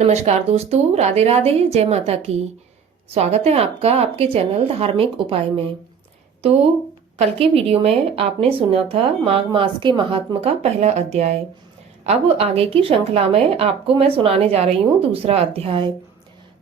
नमस्कार दोस्तों, राधे राधे, जय माता की। स्वागत है आपका आपके चैनल धार्मिक उपाय में। तो कल के वीडियो में आपने सुना था माघ मास के महात्म का पहला अध्याय। अब आगे की श्रृंखला में आपको मैं सुनाने जा रही हूँ दूसरा अध्याय।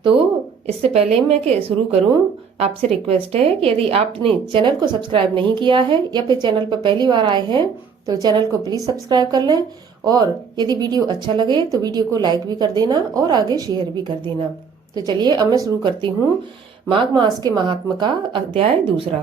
तो इससे पहले मैं के शुरू करूं, आपसे रिक्वेस्ट है कि यदि आपने चैनल को सब्सक्राइब नहीं किया है या फिर चैनल पर पहली बार आए हैं तो चैनल को प्लीज सब्सक्राइब कर लें, और यदि वीडियो अच्छा लगे तो वीडियो को लाइक भी कर देना और आगे शेयर भी कर देना। तो चलिए अब मैं शुरू करती हूँ माघ मास के महात्म का अध्याय दूसरा।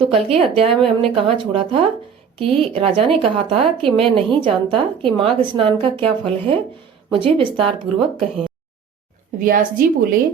तो कल के अध्याय में हमने कहाँ छोड़ा था कि राजा ने कहा था कि मैं नहीं जानता कि माघ स्नान का क्या फल है, मुझे विस्तार पूर्वक कहें। व्यास जी बोले,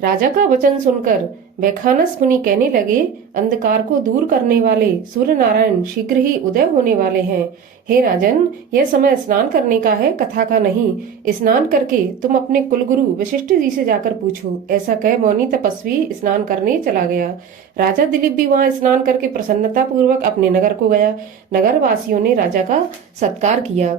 राजा का वचन सुनकर वैखानस मुनि कहने लगे, अंधकार को दूर करने वाले सूर्य नारायण शीघ्र ही उदय होने वाले हैं। हे राजन, यह समय स्नान करने का है, कथा का नहीं। स्नान करके तुम अपने कुलगुरु वशिष्ठ जी से जाकर पूछो। ऐसा कह मौनी तपस्वी स्नान करने चला गया। राजा दिलीप भी वहां स्नान करके प्रसन्नता पूर्वक अपने नगर को गया। नगर वासियों ने राजा का सत्कार किया।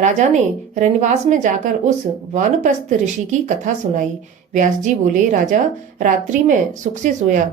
राजा ने रनिवास में जाकर उस वानप्रस्थ ऋषि की कथा सुनाई। व्यास जी बोले, राजा रात्रि में सुख से सोया।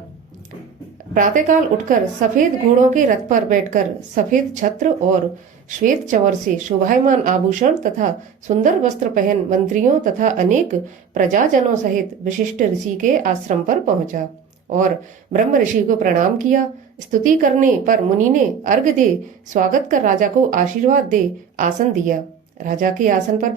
प्रातःकाल उठकर सफेद घोड़ों के रथ पर बैठकर सफेद छत्र और श्वेत चंवर से शोभायमान आभूषण तथा सुंदर वस्त्र पहन मंत्रियों तथा अनेक प्रजाजनों सहित विशिष्ट ऋषि के आश्रम पर पहुंचा और ब्रह्म ऋषि को प्रणाम किया। स्तुति करने पर मुनि ने अर्घ दे स्वागत कर राजा को आशीर्वाद दे आसन दिया। राजा के आसन पर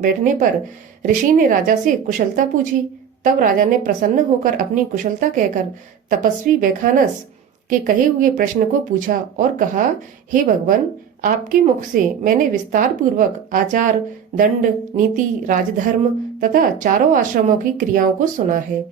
बैठने पर ऋषि ने राजा से कुशलता पूछी। तब राजा ने प्रसन्न होकर अपनी कुशलता कहकर तपस्वी वैखानस के कहे हुए प्रश्न को पूछा और कहा, हे भगवान, आपके मुख से मैंने विस्तार पूर्वक आचार, दंड, नीति, राजधर्म तथा चारों आश्रमों की क्रियाओं को सुना है।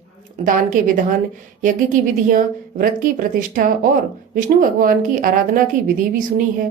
दान के विधान, यज्ञ की विधियां, व्रत की प्रतिष्ठा और विष्णु भगवान की आराधना की विधि भी सुनी है।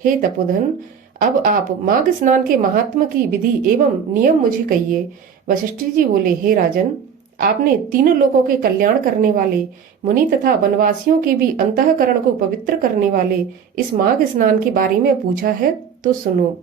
हे तपोधन, अब आप माघ स्नान के महात्म की विधि एवं नियम मुझे कहिए। वशिष्ठ जी बोले, हे राजन, आपने तीनों लोगों के कल्याण करने वाले मुनि तथा वनवासियों के भी अंतःकरण को पवित्र करने वाले इस माघ स्नान के बारे में पूछा है, तो सुनो।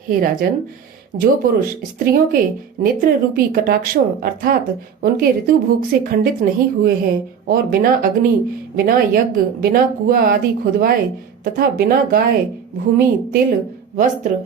हे राजन, जो पुरुष स्त्रियों के नेत्र रूपी कटाक्षों अर्थात उनके ऋतु भोग से खंडित नहीं हुए हैं और बिना अग्नि, बिना यज्ञ, बिना कुआ आदि खुदवाए तथा बिना गाय, भूमि, तिल, वस्त्र,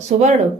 सुवर्ण,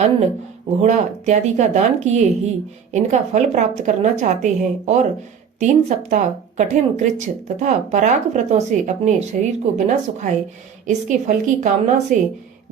अन्न, घोड़ा इत्यादि का दान किए ही इनका फल प्राप्त करना चाहते हैं और 3 सप्ताह कठिन कृच्छ तथा पराग व्रतों से अपने शरीर को बिना सुखाए इसके फल की कामना से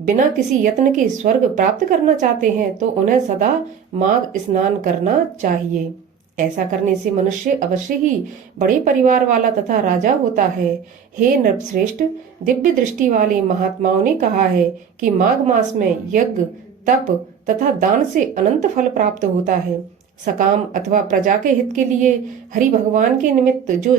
बिना किसी यत्न के स्वर्ग प्राप्त करना चाहते हैं, तो उन्हें सदा माघ स्नान करना चाहिए। ऐसा करने से मनुष्य अवश्य ही बड़े परिवार वाला तथा राजा होता है। हे नृपश्रेष्ठ, दिव्य दृष्टि वाले महात्माओं ने कहा है कि माघ मास में यज्ञ, तप तथा दान से अनंत फल प्राप्त होता है। सकाम अथवा प्रजा के हित के लिए हरि भगवान के निमित्त जो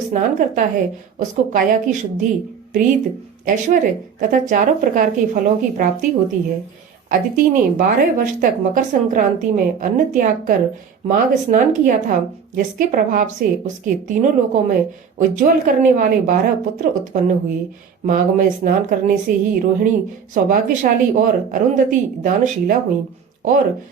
स्नान करता है उसको काया की शुद्धि, प्रीत, ऐश्वर्य तथा चारों प्रकार के फलों की प्राप्ति होती है। अदिति ने 12 वर्ष तक मकर संक्रांति में अन्न त्याग कर माघ स्नान किया था, जिसके प्रभाव से उसके तीनों लोकों में उज्जवल करने वाले 12 पुत्र उत्पन्न हुए। माघ में स्नान करने से ही रोहिणी सौभाग्यशाली और अरुंधति दानशीला हुई और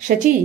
शची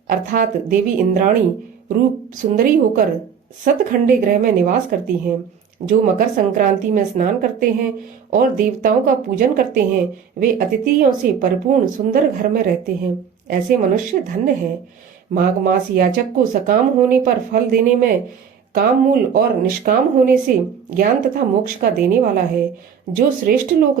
अर्थात देवी इंद्राणी रूप सुंदरी होकर सतखंडे ग्रह में निवास करती हैं। जो मकर संक्रांति में स्नान करते हैं और देवताओं का पूजन करते हैं, वे अतिथियों से परिपूर्ण सुंदर घर में रहते हैं। ऐसे मनुष्य धन्य हैं। माघ मास याचक को सकाम होने पर फल देने में, काम मूल और निष्काम होने से ज्ञान तथा मोक्ष का देने वाला है। जो श्रेष्ठ लोग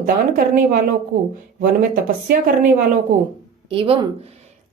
दान करने वालों को, वन में तपस्या करने वालों को एवं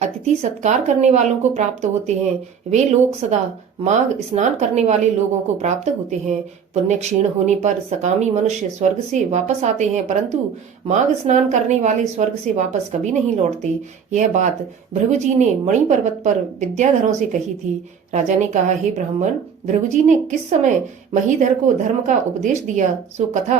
अतिथि सत्कार करने वालों को प्राप्त होते हैं, वे लोग सदा माघ स्नान करने वाले लोगों को प्राप्त होते हैं। पुण्य क्षीण होने पर सकामी मनुष्य स्वर्ग से वापस आते हैं, परंतु माघ स्नान करने वाले स्वर्ग से वापस कभी नहीं लौटते। यह बात भृगु जी ने मणि पर्वत पर विद्याधरों से कही थी। राजा ने कहा, हे ब्राह्मण, भृगु जी ने किस समय महीधर को धर्म का उपदेश दिया, सो कथा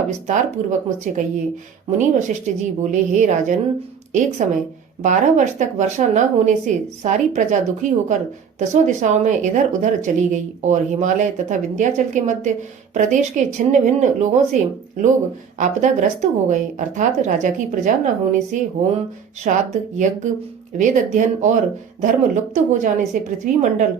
विस्तार पूर्वक मुझसे कहिए। मुनि वशिष्ठ जी बोले, हे राजन, एक समय 12 वर्ष तक वर्षा न होने से सारी प्रजा दुखी होकर दसों दिशाओं में इधर उधर चली गई और हिमालय तथा विंध्याचल के मध्य प्रदेश के छिन्न भिन्न लोगों से लोग आपदाग्रस्त हो गए। अर्थात राजा की प्रजा न होने से होम, श्राद्ध, यज्ञ, वेद अध्ययन और धर्म लुप्त हो जाने से पृथ्वी मंडल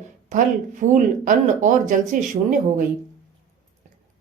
फल, फूल, अन्न और जल से शून्य हो गई।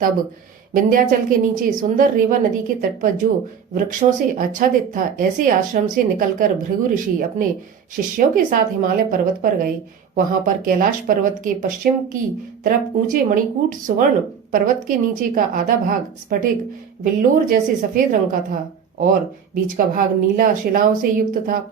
तब विंध्याचल के नीचे सुंदर रेवा नदी के तट पर जो वृक्षों से आच्छादित था, ऐसे आश्रम से निकलकर भृगु ऋषि अपने शिष्यों के साथ हिमालय पर्वत पर गए। वहां पर कैलाश पर्वत के पश्चिम की तरफ ऊंचे मणिकूट सुवर्ण पर्वत के नीचे का आधा भाग स्फटिक बिल्लोर जैसे सफेद रंग का था और बीच का भाग नीला शिलाओं से युक्त था,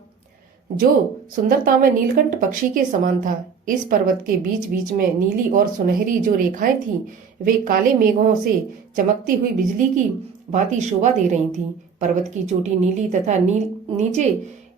जो सुंदरता में नीलकंठ पक्षी के समान था। इस पर्वत के बीच बीच में नीली और सुनहरी जो रेखाएं थीं, वे काले मेघों से चमकती हुई बिजली की भांति शोभा दे रही थीं। पर्वत की चोटी नीली तथा नीचे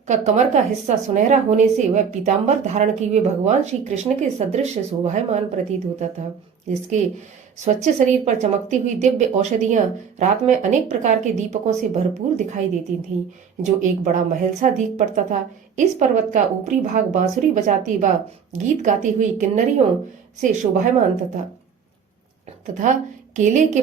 का कमर का हिस्सा सुनहरा होने से वह पीताम्बर धारण किए हुए भगवान श्री कृष्ण के सदृश शोभायमान प्रतीत होता था, जिसके स्वच्छ शरीर पर चमकती हुई दिव्य औषधियां रात में अनेक प्रकार के दीपकों से भरपूर दिखाई देती थीं, जो एक बड़ा महल सा दिख पड़ता था। इस पर्वत का ऊपरी भाग बांसुरी बजाती व गीत गाती हुई किन्नरियों से शोभायमान तथा केले के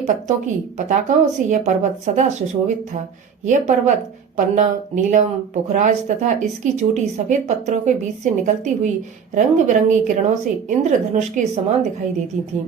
पत्तों की पताकाओं से यह पर्वत सदा सुशोभित था। यह पर्वत पन्ना, नीलम, पुखराज तथा इसकी चोटी सफेद पत्थरों के बीच से निकलती हुई रंग बिरंगी किरणों से इंद्रधनुष के समान दिखाई देती थीं।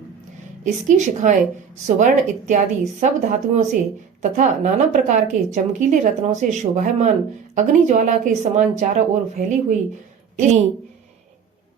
इसकी शिखाएं सुवर्ण इत्यादि सब धातुओं से तथा नाना प्रकार के चमकीले रत्नों से शोभायमान अग्नि ज्वाला के समान चारों ओर फैली हुई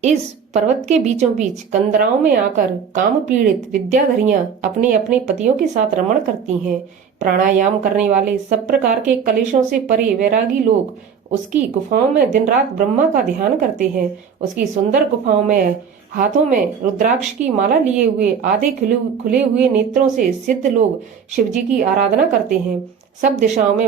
इस पर्वत के बीचों बीच कंदराओं में आकर काम पीड़ित विद्याधरियां अपने अपने पतियों के साथ रमण करती हैं। प्राणायाम करने वाले सब प्रकार के कलेशों से परे वैरागी लोग उसकी गुफाओं में दिन रात ब्रह्मा का ध्यान करते हैं। उसकी सुंदर गुफाओं में हाथों में रुद्राक्ष की माला लिए हुए आधे खुले हुए नेत्रों से सिद्ध लोग शिवजी की आराधना करते हैं। सब दिशाओं में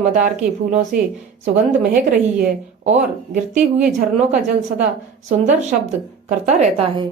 मदार के फूलों से सुगंध महक रही है और गिरते हुए झरनों का जल सदा सुंदर शब्द करता रहता है।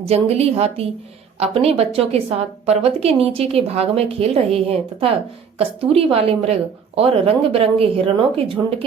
जंगली हाथी अपने बच्चों के साथ पर्वत के नीचे के भाग में खेल रहे हैं तथा कस्तूरी वाले मृग और रंग बिरंगे हिरणों के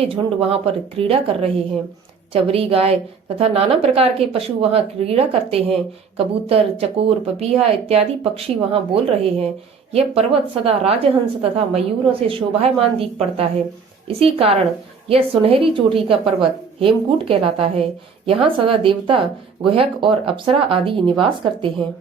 झुंड वहां पर क्रीड़ा कर रहे हैं। चबरी गाय तथा नाना प्रकार के पशु वहां क्रीड़ा करते हैं। कबूतर, चकोर, पपीहा इत्यादि पक्षी वहां बोल रहे हैं। यह पर्वत सदा राजहंस तथा मयूरों से शोभायमान दिख पड़ता है। इसी कारण यह सुनहरी चोटी का पर्वत हेमकूट कहलाता है। यहाँ सदा देवता, गुहक और अप्सरा आदि निवास करते हैं।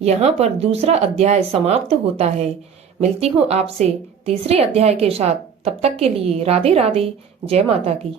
यहाँ पर दूसरा अध्याय समाप्त होता है। मिलती हूँ आपसे तीसरे अध्याय के साथ। तब तक के लिए राधे राधे। जय माता की।